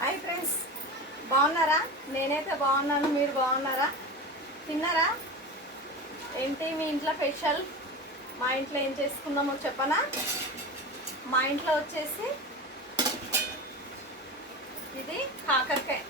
Hi friends, బాగున్నారా? నేనైతే బాగున్నాను. మీరు బాగున్నారా? తిన్నారా? ఏంటి మీ ఇంట్లో స్పెషల్? మా ఇంట్లో ఏం చేసుకున్నామో చెప్పనా? మా ఇంట్లో వచ్చేసి ఇది కాకరకాయ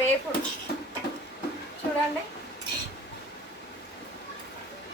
వేపుడు. చూడండి,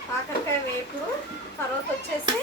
కాకరకాయ వేపుడు. తర్వాత వచ్చేసి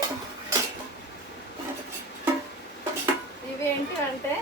ఇవి ఏంటివంటే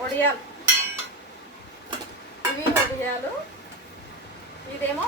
వడియాలు. ఇవి వడియాలు. ఇదేమో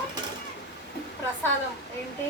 ప్రసాదం, ఏంటి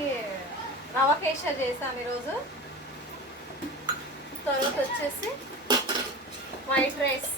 రవ కేసరి చేసాను ఈరోజు. తర్వాత వచ్చేసి వైట్ రైస్.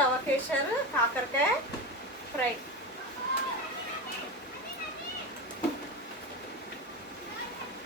రవ కేసరి, కాకరకాయ ఫ్రై.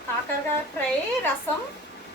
కాకరకాయ ఫ్రై, రసం,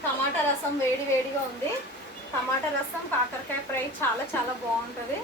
టమాటా రసం వేడిగా ఉంది. టమాటా రసం, కాకరకాయ ఫ్రై చాలా చాలా బాగుంటుంది.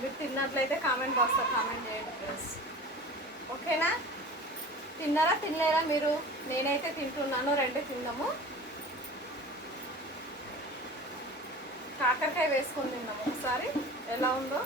మీరు తిన్నట్లయితే కామెంట్ బాక్స్లో కామెంట్ చేయండి ఫ్రెండ్స్. ఓకేనా? తిన్నారా తినలేరా మీరు? నేనైతే తింటున్నాను. రెండు తిందాము. కాకరకాయ వేసుకొని తిందాము ఒకసారి ఎలా ఉందో.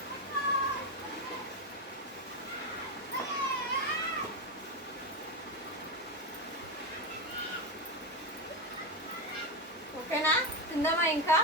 ఓకేనా? తిందామా ఇంకా?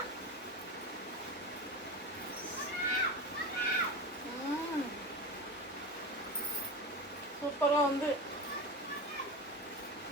సూపర్గా ఉంది.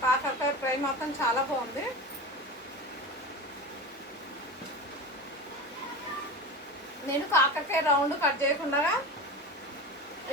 కాకరకాయ ఫ్రై మాత్రం చాలా బాగుంది. నేను కాకరకాయ రౌండ్ కట్ చేయకుండా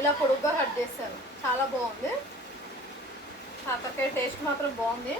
ఇలా పొడుగ్గా కట్ చేశాను. చాలా బాగుంది. కాకరకాయ టేస్ట్ మాత్రం బాగుంది,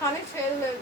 కానీ చేదు లేదు.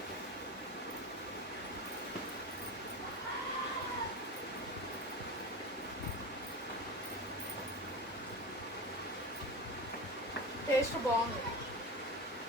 టేస్ట్ బాగుంది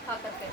కాకరకాయ.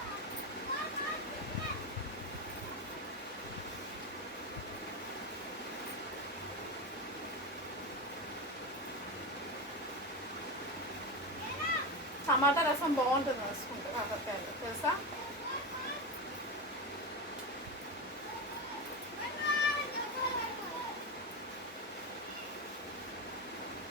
టమాటా రసం బాగుంటుంది వేసుకుంటే కాకరకాయలు, తెలుసా?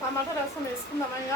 టమాటా రసం వేసుకుందామా? ఇక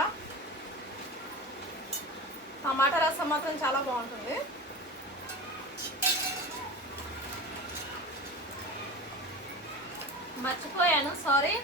టమాటా రసం మాత్రం చాలా బాగుంటుంది. మర్చిపోయాను, సారీ.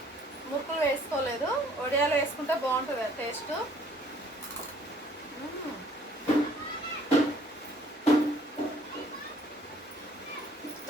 మురుకులు వేసుకోలేదు. వడియాలు వేసుకుంటే బాగుంటుంది టేస్ట్.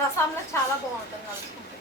రసంలో చాలా బాగుంటుంది నడుచుకుంటే.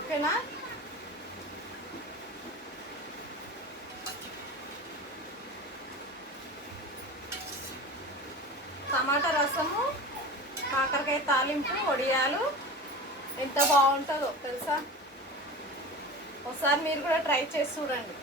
ఓకేనా? టమాటా రసము, కాకరకాయ తాలింపు, వడియాలు ఎంత బాగుంటుందో తెలుసా? ఒకసారి మీరు కూడా ట్రై చేసి చూడండి.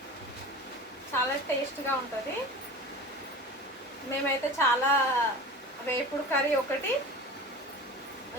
చాలా టేస్ట్గా ఉంటుంది. మేమైతే చాలా వేపుడు కర్రీ ఒకటి,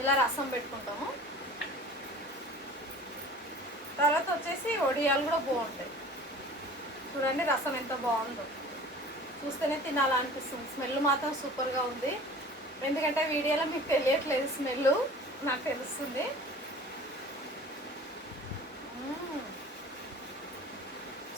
ఇలా రసం పెట్టుకుంటాము. తర్వాత వచ్చేసి వడియాలు కూడా బాగుంటాయి. చూడండి రసం ఎంత బాగుందో, చూస్తేనే తినాలనిపిస్తుంది. స్మెల్ మాత్రం సూపర్గా ఉంది. ఎందుకంటే వీడియోలో మీకు తెలియట్లేదు, స్మెల్ నాకు తెలుస్తుంది.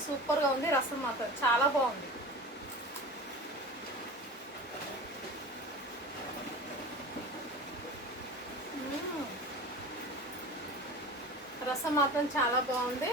సూపర్గా ఉంది. రసం మాత్రం చాలా బాగుంది. రసం మాత్రం చాలా బాగుంది.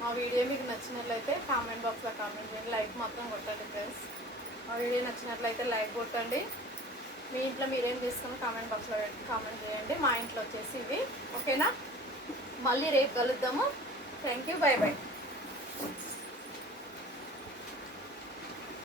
మా వీడియో మీకు నచ్చినట్లయితే కామెంట్ బాక్స్లో కామెంట్ చేయండి. లైక్ మాత్రం కొట్టండి ఫ్రెండ్స్. మా వీడియో నచ్చినట్లయితే లైక్ కొట్టండి. మీ ఇంట్లో మీరేం చేస్తామో కామెంట్ బాక్స్లో కామెంట్ చేయండి. మా ఇంట్లో వచ్చేసి ఇవి. ఓకేనా? మళ్ళీ రేపు కలుద్దాము. Thank you. By by.